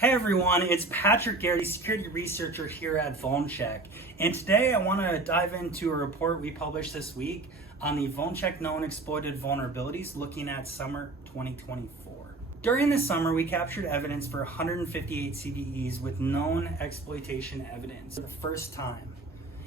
Hey everyone, it's Patrick Garrity, security researcher here at VulnCheck. And today I want to dive into a report we published this week on the VulnCheck known exploited vulnerabilities looking at summer 2024. During the summer, we captured evidence for 158 CVEs with known exploitation evidence for the first time.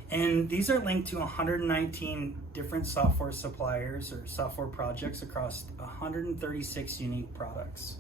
And these are linked to 119 different software suppliers or software projects across 136 unique products.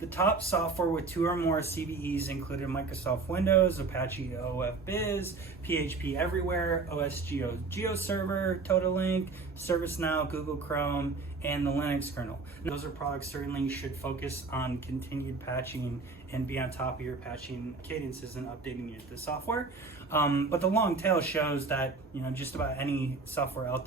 The top software with 2 or more CVEs included Microsoft Windows, Apache OFBiz, PHP Everywhere, OSGeo GeoServer, Totolink, ServiceNow, Google Chrome, and the Linux kernel. Those are products certainly should focus on continued patching and be on top of your patching cadences and updating the software. But the long tail shows that just about any software out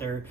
there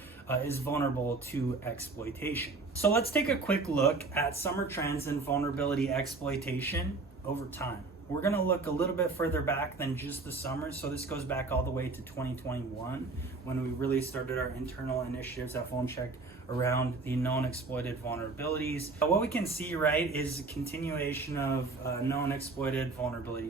is vulnerable to exploitation. So let's take a quick look at summer trends in vulnerability exploitation over time. We're going to look a little bit further back than just the summer. So this goes back all the way to 2021 when we really started our internal initiatives at VulnCheck around the known exploited vulnerabilities. What we can see, right, is a continuation of known exploited vulnerability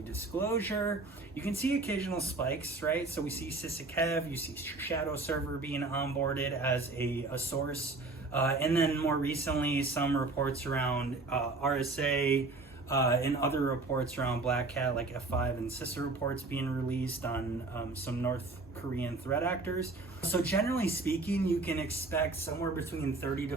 disclosure. You can see occasional spikes, right? So we see SysAkev, you see Shadow Server being onboarded as a source. And then more recently, some reports around RSA and other reports around Black Hat like F5 and CISA reports being released on some North Korean threat actors. So generally speaking, you can expect somewhere between 30 to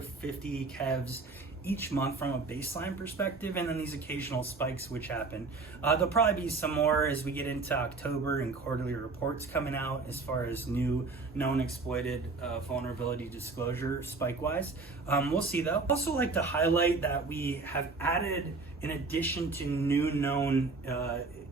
50 kevs each month from a baseline perspective, and then these occasional spikes which happen. There'll probably be some more as we get into October and quarterly reports coming out as far as new known exploited vulnerability disclosure spike-wise. We'll see though. I also like to highlight that we have added, in addition to new known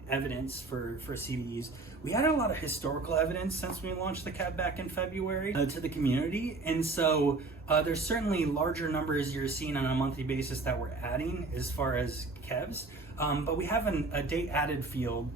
evidence for CVEs, we added a lot of historical evidence since we launched the CAB back in February to the community. And so there's certainly larger numbers you're seeing on a monthly basis that we're adding as far as KEVs. But we have a date added field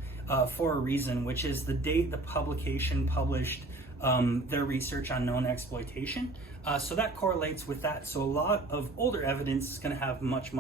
for a reason, which is the date the publication published their research on known exploitation. So that correlates with that. So a lot of older evidence is going to have much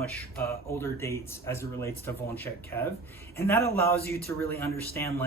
older dates as it relates to VulnCheck KEV. And that allows you to really understand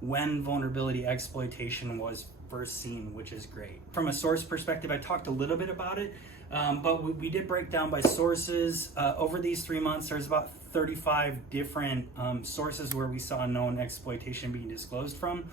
when vulnerability exploitation was first seen, which is great. From a source perspective, I talked a little bit about it, but we did break down by sources. Over these 3 months, there's about 35 different sources where we saw known exploitation being disclosed from.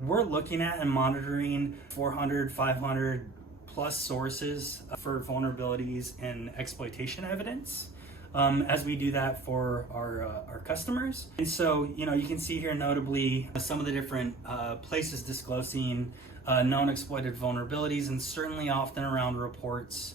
We're looking at and monitoring 400, 500 plus sources for vulnerabilities and exploitation evidence. As we do that for our customers. And so, you can see here notably some of the different places disclosing known exploited vulnerabilities, and certainly often around reports.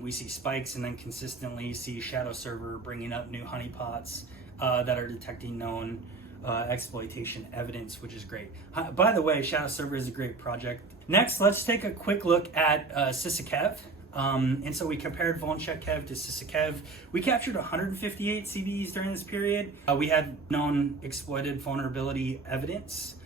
We see spikes and then consistently see Shadow Server bringing up new honeypots that are detecting known exploitation evidence, which is great. By the way, Shadow Server is a great project. Next, let's take a quick look at SysAkev. And so we compared VulnCheck KEV to SysAkev. We captured 158 CVEs during this period. We had known exploited vulnerability evidence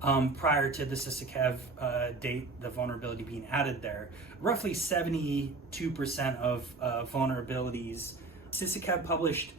prior to the SysAkev date, the vulnerability being added there. Roughly 72% of vulnerabilities. SysAkev published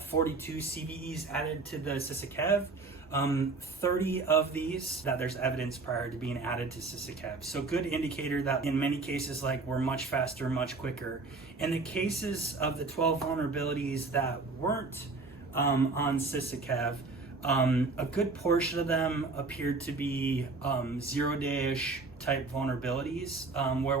42 CVEs added to the SysAkev. 30 of these that there's evidence prior to being added to SysAkev. So good indicator that in many cases, we're much faster, much quicker. In the cases of the 12 vulnerabilities that weren't on SysAkev, a good portion of them appeared to be 0-day-ish type vulnerabilities, where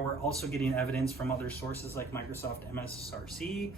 we're also getting evidence from other sources like Microsoft MSSRC.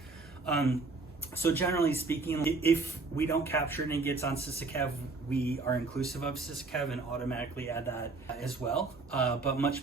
So generally speaking, if we don't capture it and it gets on SysAkev, we are inclusive of SysAkev and automatically add that as well. But much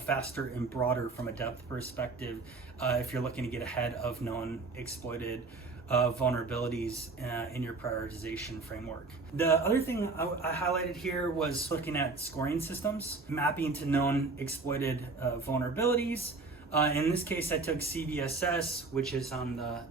faster and broader from a depth perspective if you're looking to get ahead of known exploited vulnerabilities in your prioritization framework. The other thing I highlighted here was looking at scoring systems, mapping to known exploited vulnerabilities. In this case, I took CVSS, which is on the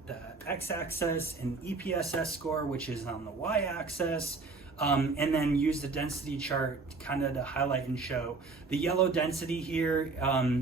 x-axis, and EPSS score, which is on the y-axis, and then use the density chart kind of to highlight and show. The yellow density here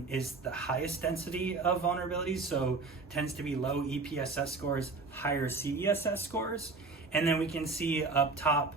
is the highest density of vulnerabilities, so tends to be low EPSS scores, higher CVSS scores. And then we can see up top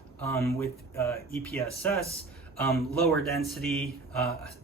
with EPSS, lower density,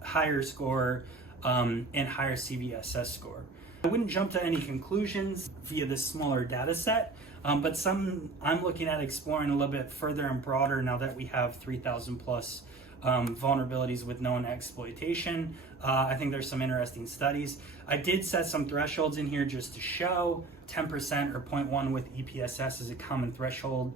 higher score, and higher CVSS score. I wouldn't jump to any conclusions via this smaller data set, but some I'm looking at exploring a little bit further and broader now that we have 3,000 plus vulnerabilities with known exploitation. I think there's some interesting studies. I did set some thresholds in here just to show 10% or 0.1 with EPSS is a common threshold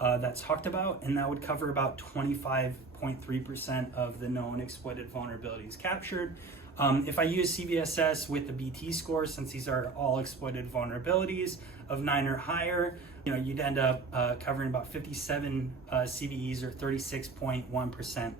that's talked about, and that would cover about 25.3% of the known exploited vulnerabilities captured. If I use CVSS with the BT score, since these are all exploited vulnerabilities of 9 or higher, you'd end up covering about 57 CVEs or 36.1%.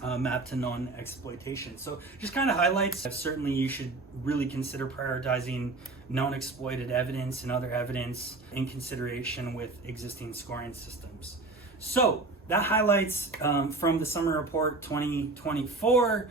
Mapped to known exploitation. So just kind of highlights, certainly you should really consider prioritizing known exploited evidence and other evidence in consideration with existing scoring systems. So that highlights from the summer report 2024,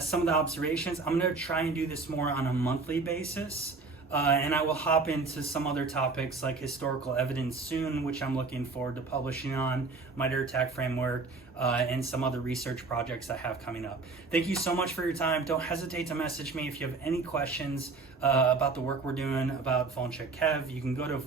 some of the observations. I'm going to try and do this more on a monthly basis. And I will hop into some other topics like historical evidence soon, which I'm looking forward to publishing on, my DIRTAC framework, and some other research projects I have coming up. Thank you so much for your time. Don't hesitate to message me if you have any questions about the work we're doing about VulnCheck Kev. You can go to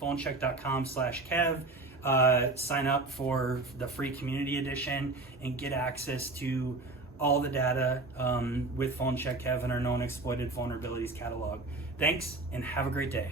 vulncheck.com/Kev, sign up for the free community edition, and get access to all the data with VulnCheck Kev and our known exploited vulnerabilities catalog. Thanks, and have a great day.